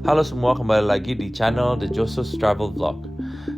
Halo semua, kembali lagi di channel The Josus Travel Vlog.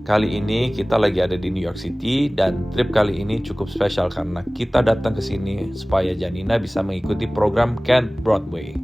Kali ini kita lagi ada di New York City dan trip kali ini cukup spesial karena kita datang ke sini supaya Janina bisa mengikuti program Camp Broadway.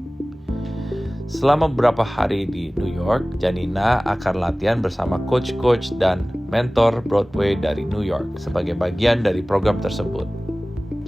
Selama beberapa hari di New York, Janina akan latihan bersama coach-coach dan mentor Broadway dari New York sebagai bagian dari program tersebut.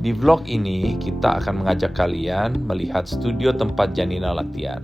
Di vlog ini, kita akan mengajak kalian melihat studio tempat Janina latihan.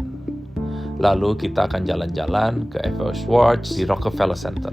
Lalu kita akan jalan-jalan ke F.O. Schwarz di Rockefeller Center.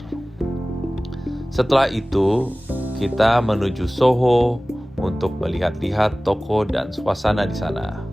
Setelah itu, kita menuju Soho untuk melihat-lihat toko dan suasana di sana.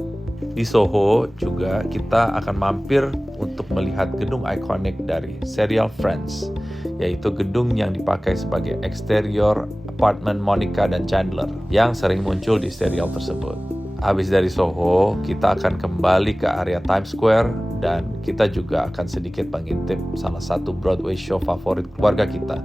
Di Soho juga kita akan mampir untuk melihat gedung ikonik dari serial Friends, yaitu gedung yang dipakai sebagai eksterior apartemen Monica dan Chandler yang sering muncul di serial tersebut. Habis dari Soho, kita akan kembali ke area Times Square dan kita juga akan sedikit mengintip salah satu Broadway show favorit keluarga kita.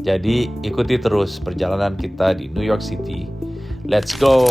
Jadi, ikuti terus perjalanan kita di New York City. Let's go!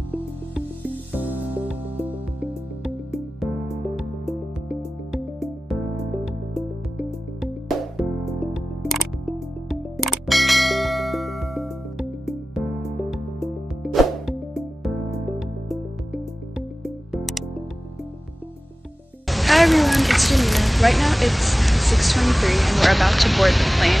Hi everyone, it's Janina. Right now it's 6:23 and we're about to board the plane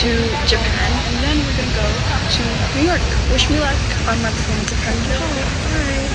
to Japan and then we're gonna go to New York. Wish me luck on my plane to come to Bye!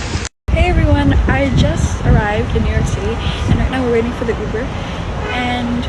Hey everyone, I just arrived in New York City and right now we're waiting for the Uber and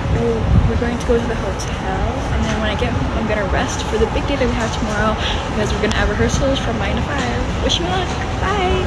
we're going to go to the hotel and then when I get home I'm gonna rest for the big day that we have tomorrow because we're gonna have rehearsals from 9 to 5. Wish me luck! Bye!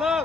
Look!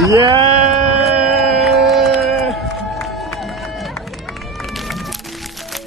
Yeah!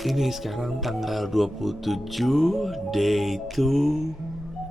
Ini sekarang tanggal 27, day 2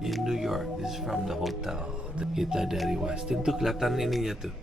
in New York. This is from the hotel. Kita dari Westin tuh kelihatan ininya tuh,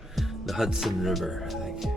the Hudson River, I think.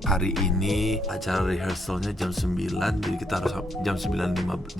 Hari ini acara rehearsalnya jam 9, jadi kita harus jam 9.30.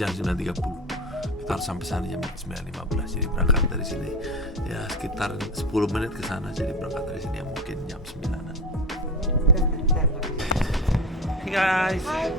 Kita harus sampai sana jam 9.15. Jadi berangkat dari sini ya sekitar 10 menit ke sana. Jadi berangkat dari sini ya mungkin jam 9-an. Hey guys. Hi.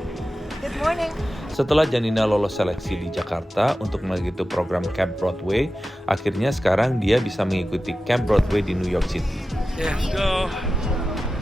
Good morning. Setelah Janina lolos seleksi di Jakarta untuk mengikuti program Camp Broadway, akhirnya sekarang dia bisa mengikuti Camp Broadway di New York City. Let's go!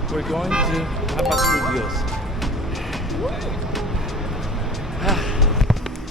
We're going to Papa Studios.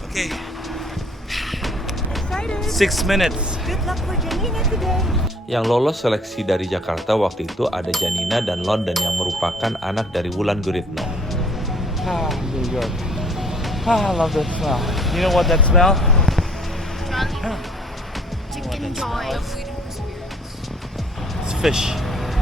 Okay. Excited. 6 minutes. Good luck for Janina today. Yang lolos seleksi dari Jakarta waktu itu ada Janina dan London yang merupakan anak dari Wulan Guritno. New York. I love that smell. You know what that smell? Chicken joy. It's fish.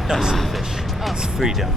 No, it's not fish. It's freedom.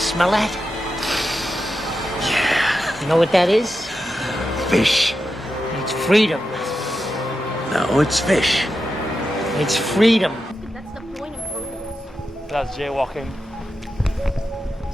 Smell that? Yeah. You know what that is? Fish. It's freedom. No, it's fish. It's freedom. That's the point of rules. That's jaywalking.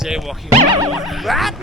Jaywalking 101. What?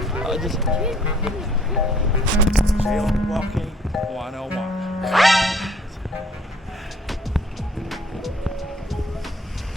Jaywalking 101.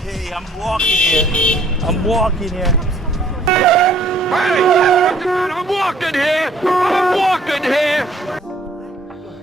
Hey, I'm walking here. I'm walking here.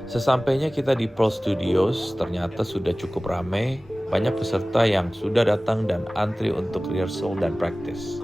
Sesampainya kita di Pearl Studios, ternyata sudah cukup ramai, banyak peserta yang sudah datang dan antri untuk rehearsal dan practice.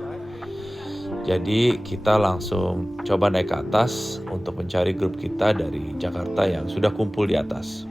Jadi kita langsung coba naik ke atas untuk mencari grup kita dari Jakarta yang sudah kumpul di atas.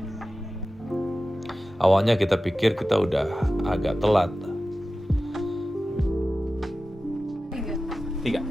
Awalnya kita pikir kita udah agak telat. 3.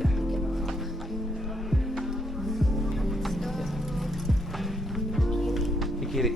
Di kiri.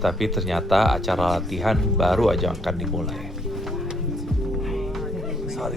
Tapi ternyata acara latihan baru aja akan dimulai. No,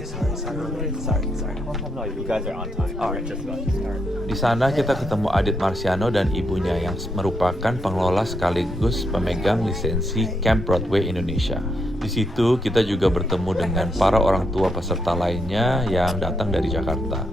you guys are on time. All right, just about to start. Di sana kita ketemu Adit Marciano dan ibunya yang merupakan pengelola sekaligus pemegang lisensi Camp Broadway Indonesia. Di situ kita juga bertemu dengan para orang tua peserta lainnya yang datang dari Jakarta.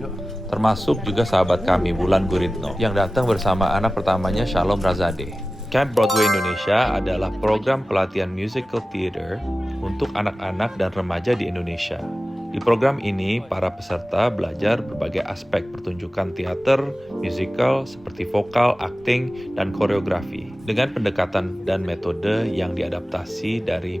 Termasuk juga sahabat kami, Wulan Guritno, yang datang bersama anak pertamanya Shalom Razade. Camp Broadway Indonesia adalah program pelatihan musical theater untuk anak-anak dan remaja di Indonesia. Di program ini, para peserta belajar berbagai aspek pertunjukan teater, musical, seperti vokal, akting, dan koreografi, dengan pendekatan dan metode yang diadaptasi dari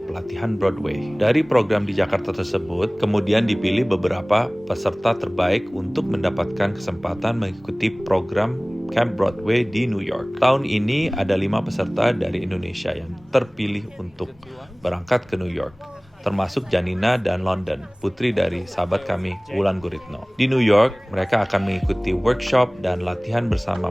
pelatihan Broadway. Dari program di Jakarta tersebut, kemudian dipilih beberapa peserta terbaik untuk mendapatkan kesempatan mengikuti program Camp Broadway di New York. Tahun ini ada 5 peserta dari Indonesia yang terpilih untuk berangkat ke New York, termasuk Janina dan London, putri dari sahabat kami, Wulan Guritno. Di New York, mereka akan mengikuti workshop dan latihan bersama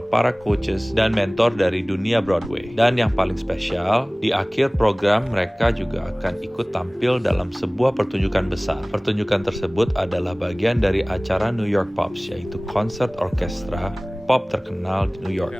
para coaches dan mentor dari dunia Broadway. Dan yang paling spesial, di akhir program mereka juga akan ikut tampil dalam sebuah pertunjukan besar. Pertunjukan tersebut adalah bagian dari acara New York Pops, yaitu konser orkestra pop terkenal di New York,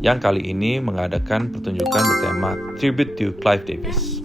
yang kali ini mengadakan pertunjukan bertema Tribute to Clive Davis.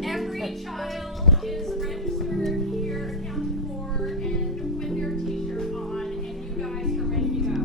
Every child is registered here, accounted for, and with their t-shirt on, and you guys are ready to go.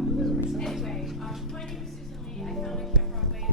Anyway, my name is Susan Lee. I founded Camp Broadway.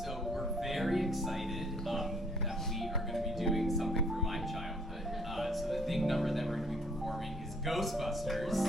So we're very excited that we are going to be doing something from my childhood. So the big number that we're going to be performing is Ghostbusters.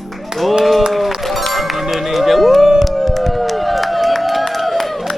Indonesia.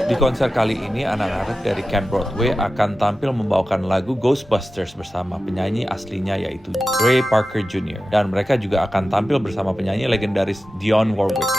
Di konser kali ini, anak-anak dari Camp Broadway akan tampil membawakan lagu Ghostbusters bersama penyanyi aslinya yaitu Ray Parker Jr. Dan mereka juga akan tampil bersama penyanyi legendaris Dionne Warwick.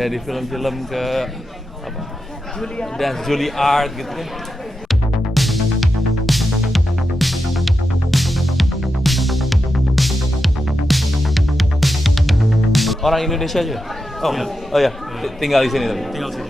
Kayak di film-film ke apa? Dan Juilliard gitu kan. Orang Indonesia aja? Oh ya, tinggal di sini tapi. Tinggal sini.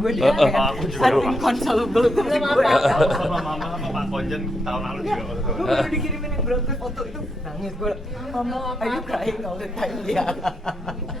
Gue dia Aku juga dulu. inconsolable tuh si gue. Sama mama sama Pak Konjen tahun lalu juga. Gue baru dikirimin yang berangkat foto itu nangis gue. Mama, are you crying all the time? Yeah.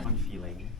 I'm feeling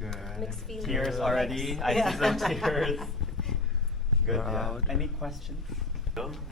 good. Mixed feelings. Tears already. I see some tears. Good. Proud. Yeah. Any questions?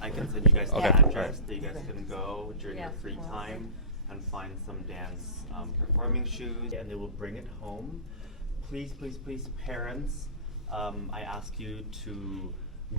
I can send you guys the Okay. address that you guys can go during your Yeah. free time and find some dance performing shoes, and they will bring it home. Please, please, please, parents, I ask you to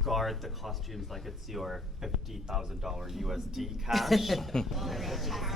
guard the costumes like it's your $50,000 USD cash.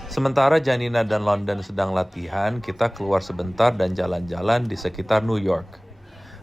Sementara Janina dan London sedang latihan, kita keluar sebentar dan jalan-jalan di sekitar New York.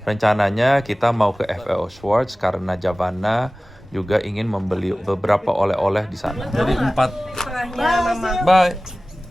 Rencananya kita mau ke FAO Schwarz karena Javana juga ingin membeli beberapa oleh-oleh di sana. Jadi 4. Setengahnya mama. Bye.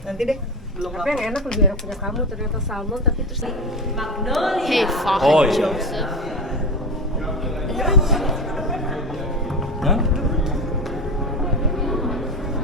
Nanti deh. Tapi yang enak lebih enak punya kamu ternyata salmon tapi terus Hey, fuck Oh, iya. Joseph. Hah?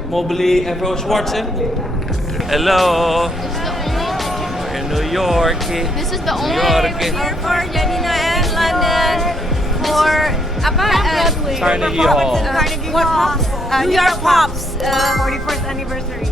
Mau beli FAO Schwarz ya? Hello. In New York. This is the New only York. Here for Janina and London for apa? Carnegie Hall. Carnegie Hall. New York Pops 41st anniversary.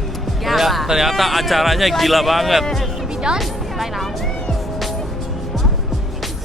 Ternyata acaranya gila banget. should be done by now.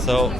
So,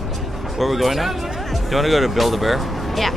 where are we going now? Do you want to go to Build-A-Bear? Yeah.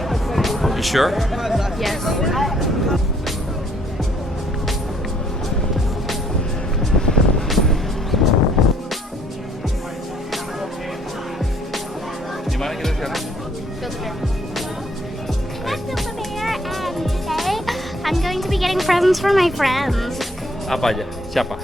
You sure? Yes. Di mana kita sekarang? I'm Build-A-Bear, and today I'm going to be getting presents for my friends, Apa aja? Siapa?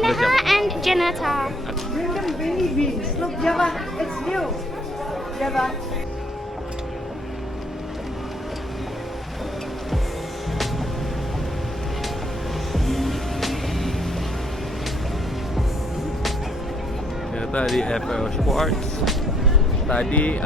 Neha and Janata. Bring them babies. Look, Java, it's you. Java. Kita di FAO Schwarz. Tadi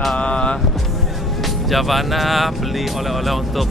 Javana beli oleh-oleh untuk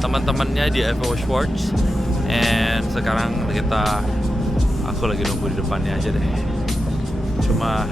teman-temannya di FAO Schwarz. And sekarang aku lagi nunggu di depannya aja deh. Cuma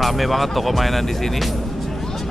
Rame banget toko mainan di sini.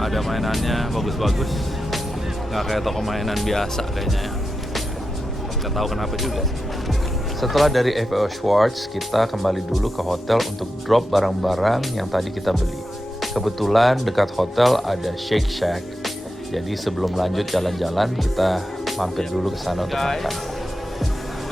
Ada mainannya bagus-bagus. Nggak kayak toko mainan biasa kayaknya ya. Nggak tahu kenapa juga sih. Setelah dari FAO Schwarz, kita kembali dulu ke hotel untuk drop barang-barang yang tadi kita beli. Kebetulan dekat hotel ada Shake Shack. Jadi sebelum lanjut jalan-jalan, kita mampir dulu ke sana untuk makan.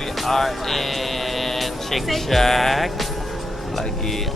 We are in Shake Shack. Lagi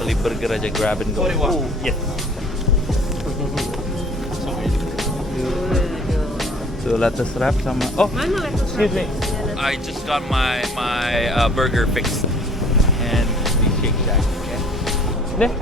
beli burger aja, grab and go. Oh, yes. So let's wrap sama. Oh, excuse me. I just got my burger fixed and the Shake Shack. Okay. Nih.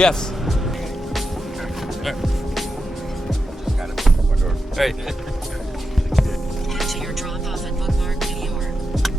Yes. Right.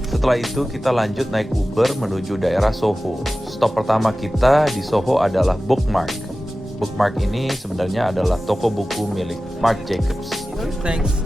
Setelah itu kita lanjut naik Uber menuju daerah Soho. Stop pertama kita di Soho adalah Bookmark. Bookmark ini sebenarnya adalah toko buku milik Marc Jacobs. Thanks.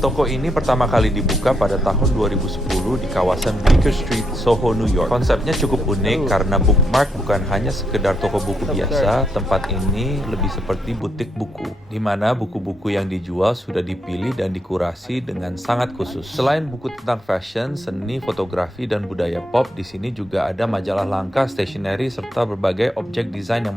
Toko ini pertama kali dibuka pada tahun 2010 di kawasan Bleecker Street, Soho, New York. Konsepnya cukup unik karena Bookmark bukan hanya sekedar toko buku biasa, tempat ini lebih seperti butik buku, di mana buku-buku yang dijual sudah dipilih dan dikurasi dengan sangat khusus. Selain buku tentang fashion, seni, fotografi, dan budaya pop, di sini juga ada majalah langka, stationery, serta berbagai objek desain yang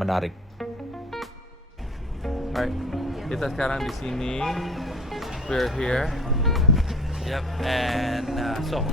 menarik. Alright, kita sekarang di sini. We're here. Yep, and Soho.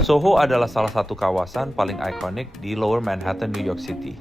Soho adalah salah satu kawasan paling ikonik di Lower Manhattan, New York City.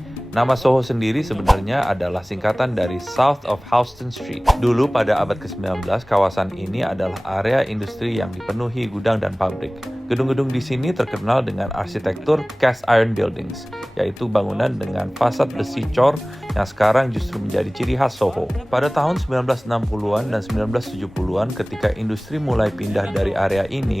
Nama Soho sendiri sebenarnya adalah singkatan dari South of Houston Street. Dulu pada abad ke-19, kawasan ini adalah area industri yang dipenuhi gudang dan pabrik. Gedung-gedung di sini terkenal dengan arsitektur cast iron buildings, yaitu bangunan dengan fasad besi cor yang sekarang justru menjadi ciri khas Soho. Pada tahun 1960-an dan 1970-an, ketika industri mulai pindah dari area ini,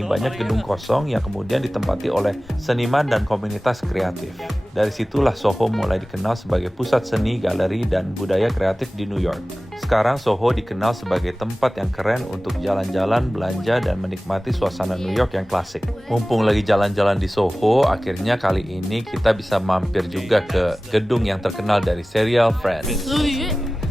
banyak gedung kosong yang kemudian ditempati oleh seniman dan komunitas kreatif. Dari situlah Soho mulai dikenal sebagai pusat seni, galeri, dan budaya kreatif di New York. Sekarang Soho dikenal sebagai tempat yang keren untuk jalan-jalan, belanja, dan menikmati suasana New York yang klasik. Mumpung lagi jalan-jalan di Soho, akhirnya kali ini kita bisa mampir juga ke gedung yang terkenal dari serial Friends.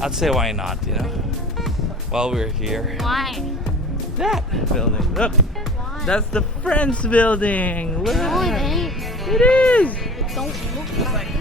I'd say why not, you know? While we're here. Why? That building, look. Why? That's the Friends building. Look. No, it ain't. It is. It don't look like it.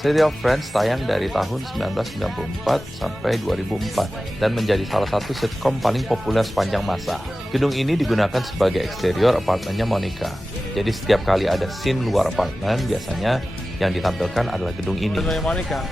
Serial Friends tayang dari tahun 1994 sampai 2004 dan menjadi salah satu sitkom paling populer sepanjang masa. Gedung ini digunakan sebagai eksterior apartemennya Monica. Jadi setiap kali ada scene luar apartemen, biasanya yang ditampilkan adalah gedung ini. Monica.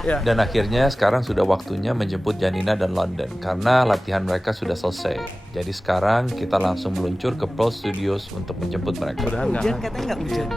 Dan akhirnya sekarang sudah waktunya menjemput Janina dan London karena latihan mereka sudah selesai. Jadi sekarang kita langsung meluncur ke Pearl Studios untuk menjemput mereka. Hujan katanya nggak hujan.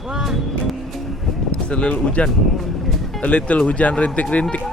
Wah. A little hujan rintik-rintik.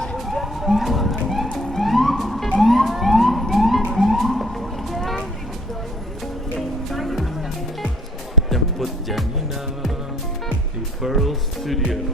Jemput Janina di Pearl Studios.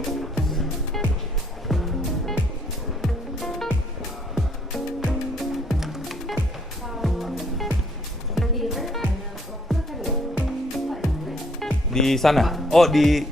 Di sana? Oh, di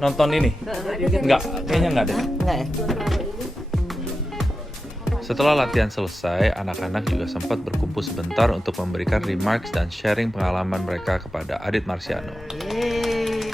nonton ini? Enggak, kayaknya enggak deh. Enggak ya? Setelah latihan selesai, anak-anak juga sempat berkumpul sebentar untuk memberikan remarks dan sharing pengalaman mereka kepada Adit Marciano. Yeay.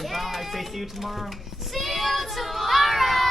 Bye. Say see you tomorrow. See you tomorrow.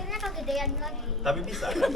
Akhirnya kegedean lagi. Tapi bisa kan?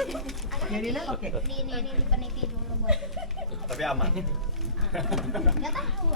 Janina oke. Ini dipeniti dulu buat. Tapi aman. Nggak tahu.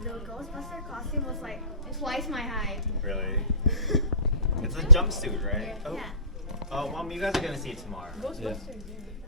The Ghostbuster costume was like twice my height. Really? It's a jumpsuit, right? Oh. Yeah. Oh, Mom, you guys are gonna see it tomorrow. Ghostbusters.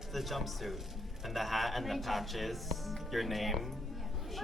It's a jumpsuit. And the hat and the patches, your name,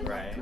right?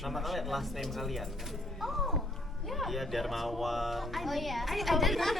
Nama kalian, last name kalian kan? Oh. Iya, Dermawan. Oh yeah. I did that.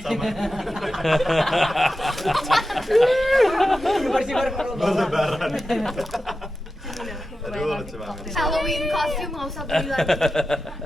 Sama. Sibar-sibar kalau Lebaran. Aduh, lucu banget. Halloween costume nggak usah beli lagi.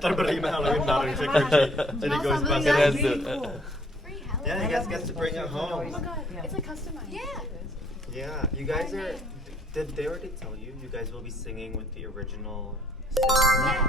Terberi Halloween bareng security. Jadi Nggak usah beli Ghostbusters. lagi. Yeah, you guys get to bring it home. It's like customized. Yeah. Yeah, you guys are. Did they already tell you? You guys will be singing with the original Yeah.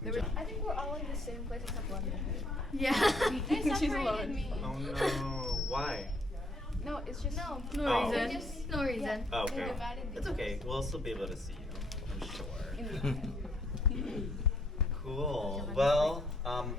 Yeah. I think we're all in the same place except London. Yeah. She's alone. Oh no. Why? No, it's just Oh. reason. No reason. Oh, okay. It's okay. We'll still be able to see you, I'm sure. Cool. Well,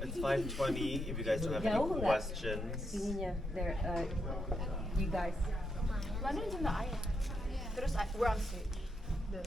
it's 5:20. If you guys don't have any Jauh nggak? questions. Ininya, there, you guys. London's in the island. Terus we're on stage. The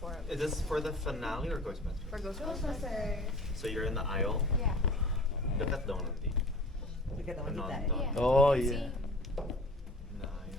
4 of us. Is this for the finale or Ghostbusters? For Ghostbusters. So you're in the aisle? Yeah. Dekat dong nanti. Dekat sama kita ya. Penonton. Oh yeah. Nah, ya.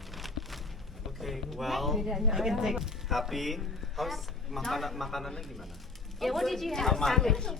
Okay, well, Bedanya apa? happy. How's makanannya gimana? Yeah, what did you have? Aman. Sandwich.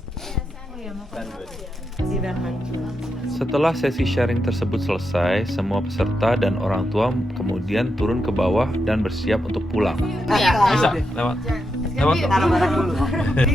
Sandwich. Si Dan hancur. Setelah sesi sharing tersebut selesai, semua peserta dan orang tua kemudian turun ke bawah dan bersiap untuk pulang. Bisa lewat. Lewat. Taruh barang dulu.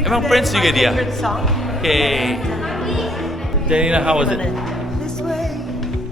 Emang Prince juga dia? Favorite song? Oke. Janina, how was it? This way.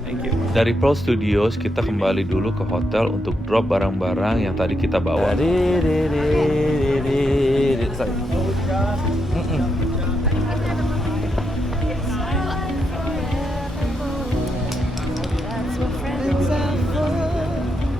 Thank you. Dari Pearl Studios kita kembali dulu ke hotel untuk drop barang-barang yang tadi kita bawa.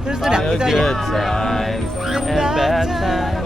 Terus udah, itu aja. Good times and bad times.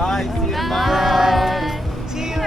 Bye, see you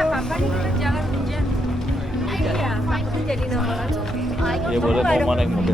Ya boleh mau naik mobil.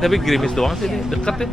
Tapi gerimis doang sih, ini deket ya.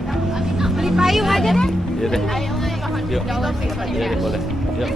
Beli payung aja deh. Iya deh. Yuk. Iya deh boleh. Yuk.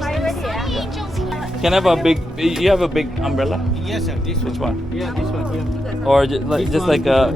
Can I have a big? You have a big umbrella? Yes, sir. This Which one? Yeah, this one. Yeah. Or just like a?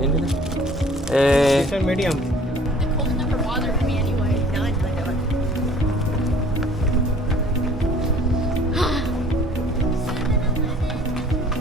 This one medium. The cold never bothered me anyway.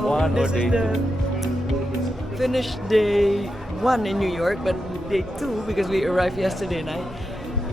One or This day is the two? finish day 1 in New York, but day 2 because we arrived yesterday night.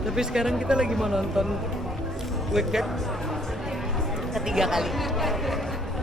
Tapi sekarang kita lagi mau nonton Wicked ketiga kali.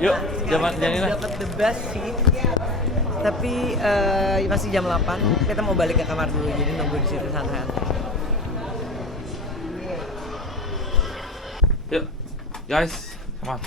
Yuk, Janina. Dapat the best seat. Tapi masih jam 8. Kita mau balik ke kamar dulu, jadi nunggu di situ santai-santai. Yuk, guys, come on,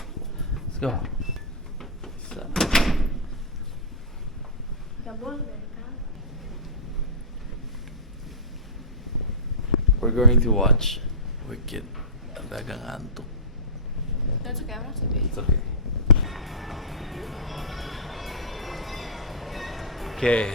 let's go. We're going to watch Wicked. Agak ngantuk. That's okay, I'm not sleepy. It's okay. Oke,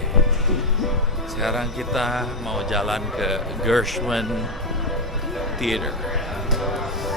sekarang kita mau jalan ke Gershwin Theater.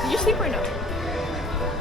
Did you sleep or no?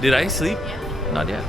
Did I sleep? Yeah. Not yet.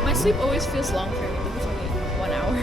My sleep always feels long for me. I think it's only 1 hour.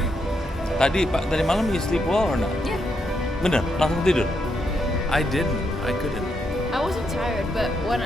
Tadi malam you sleep well or not? Yeah. Bener, langsung tidur? I didn't, I couldn't. I wasn't tired, but when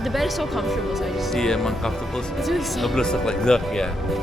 the bed is so comfortable, so I just Iya, emang comfortable. It's really soft. Ngeblusak like that, yeah. Me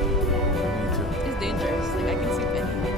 too. It's dangerous. Like I can sleep anything.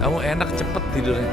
Kamu enak cepet tidurnya.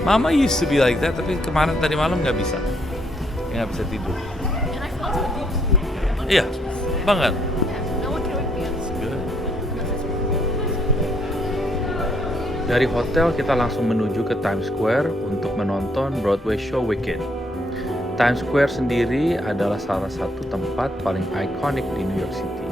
Mama used to be like that, tapi kemarin tadi malam nggak bisa. Nggak bisa tidur. And I fell to a deep sleep. Iya, banget. Yeah, no one can wake me up. Good. Unless it's Dari hotel kita langsung menuju ke Times Square untuk menonton Broadway show Wicked. Times Square sendiri adalah salah satu tempat paling ikonik di New York City.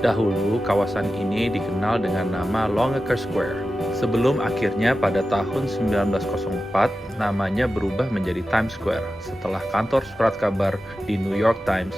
Dahulu kawasan ini dikenal dengan nama Longacre Square. Sebelum akhirnya pada tahun 1904 namanya berubah menjadi Times Square setelah kantor surat kabar di New York Times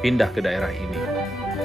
pindah ke daerah ini.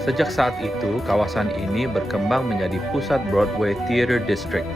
Sejak saat itu, kawasan ini berkembang menjadi pusat Broadway Theater District,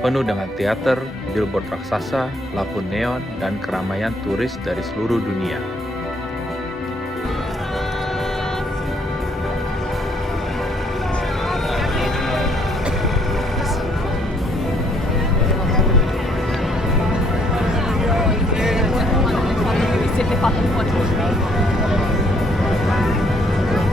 penuh dengan teater, billboard raksasa, lampu neon, dan keramaian turis dari seluruh dunia.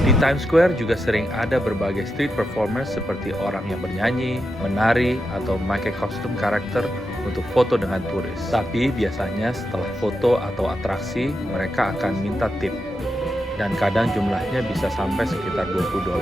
Di Times Square juga sering ada berbagai street performers seperti orang yang bernyanyi, menari, atau memakai kostum karakter untuk foto dengan turis. Tapi biasanya setelah foto atau atraksi, mereka akan minta tip. Dan kadang jumlahnya bisa sampai sekitar $20.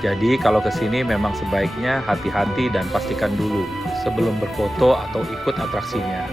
Jadi kalau kesini memang sebaiknya hati-hati dan pastikan dulu sebelum berfoto atau ikut atraksinya,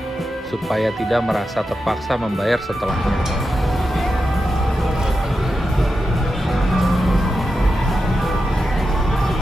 supaya tidak merasa terpaksa membayar setelahnya.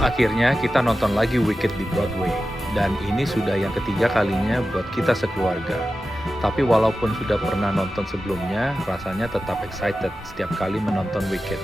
Akhirnya kita nonton lagi Wicked di Broadway, dan ini sudah yang ketiga kalinya buat kita sekeluarga. Tapi walaupun sudah pernah nonton sebelumnya, rasanya tetap excited setiap kali menonton Wicked.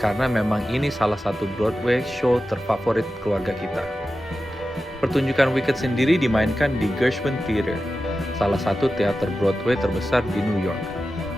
Karena memang ini salah satu Broadway show terfavorit keluarga kita. Pertunjukan Wicked sendiri dimainkan di Gershwin Theater, salah satu teater Broadway terbesar di New York.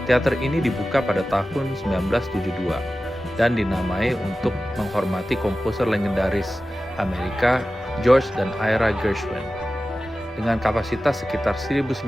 Teater ini dibuka pada tahun 1972 dan dinamai untuk menghormati komposer legendaris Amerika George dan Ira Gershwin. Dengan kapasitas sekitar 1.900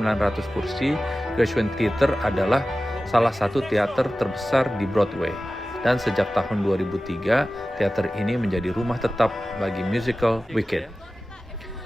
kursi, Gershwin Theater adalah salah satu teater terbesar di Broadway. Dan sejak tahun 2003, teater ini menjadi rumah tetap bagi musical Wicked.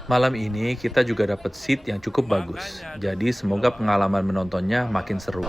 Malam ini kita juga dapat seat yang cukup bagus, jadi semoga pengalaman menontonnya makin seru.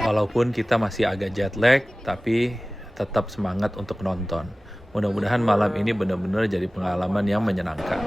Walaupun kita masih agak jet lag, tapi tetap semangat untuk nonton. Mudah-mudahan malam ini benar-benar jadi pengalaman yang menyenangkan.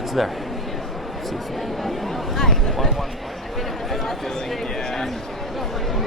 It's there.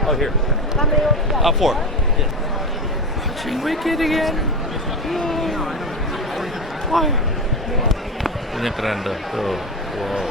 Oh, here. 4. Watching Wicked again. Why? Ini keren tuh. Wow.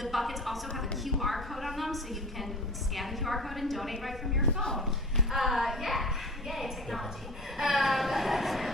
The buckets also have a QR code on them, so you can scan the QR code and donate right from your phone. Yay, technology.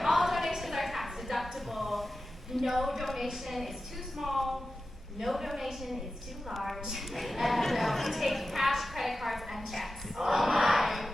All donations are tax deductible. No donation is too small. No donation is too large. And we take cash, credit cards, and checks. Oh my!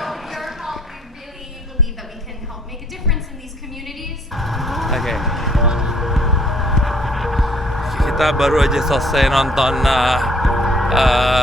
So with your help, we really believe that we can help make a difference in these communities. Okay. Kita baru aja selesai nonton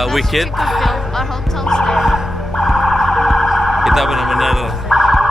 Wicked. Kita benar-benar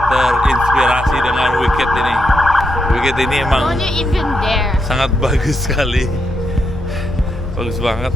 terinspirasi dengan Wicked ini. Wicked ini emang sangat bagus sekali. Bagus banget.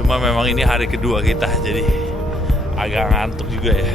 Cuma memang ini hari kedua kita, jadi agak ngantuk juga ya.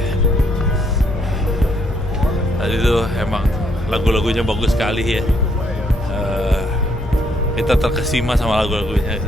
Tadi tuh emang lagu-lagunya bagus sekali ya. Kita terkesima sama lagu-lagunya.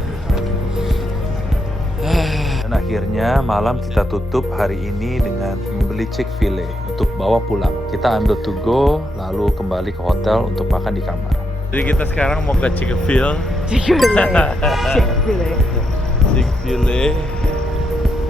Dan akhirnya malam kita tutup hari ini dengan membeli Chick-fil-A untuk bawa pulang. Kita ambil to go, lalu kembali ke hotel untuk makan di kamar. Jadi kita sekarang mau ke Chick-fil-A. Chick-fil-A.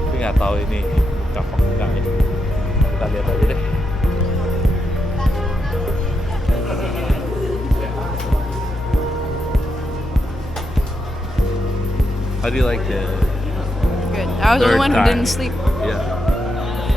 Tapi nggak tahu ini buka apa enggak ya. Kita lihat aja deh. How do you like it? Good. I was the one who didn't sleep. Yeah.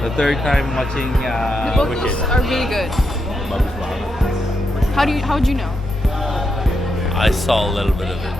The third time watching The vocals Wicked. are really good. Bagus banget. How'd you know? I saw a little bit of it.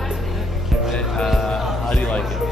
How do you like it?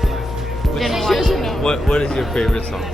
Didn't watch it. What is your favorite song?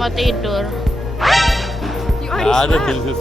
Mau tidur. You already Ada slept. tulis.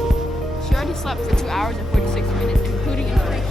She already slept for 2 hours and 46 minutes, including a break.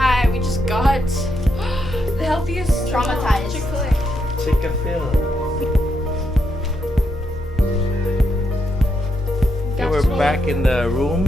Hi, we just got the healthiest traumatized Chick-fil-A. Chick-fil-A. Okay, we're back in the room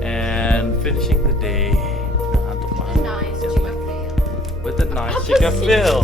and finishing the day. Ngantuk banget. Nice Jet chicken lag. feel. With a nice chicken feel.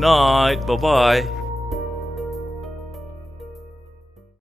Night. Bye bye.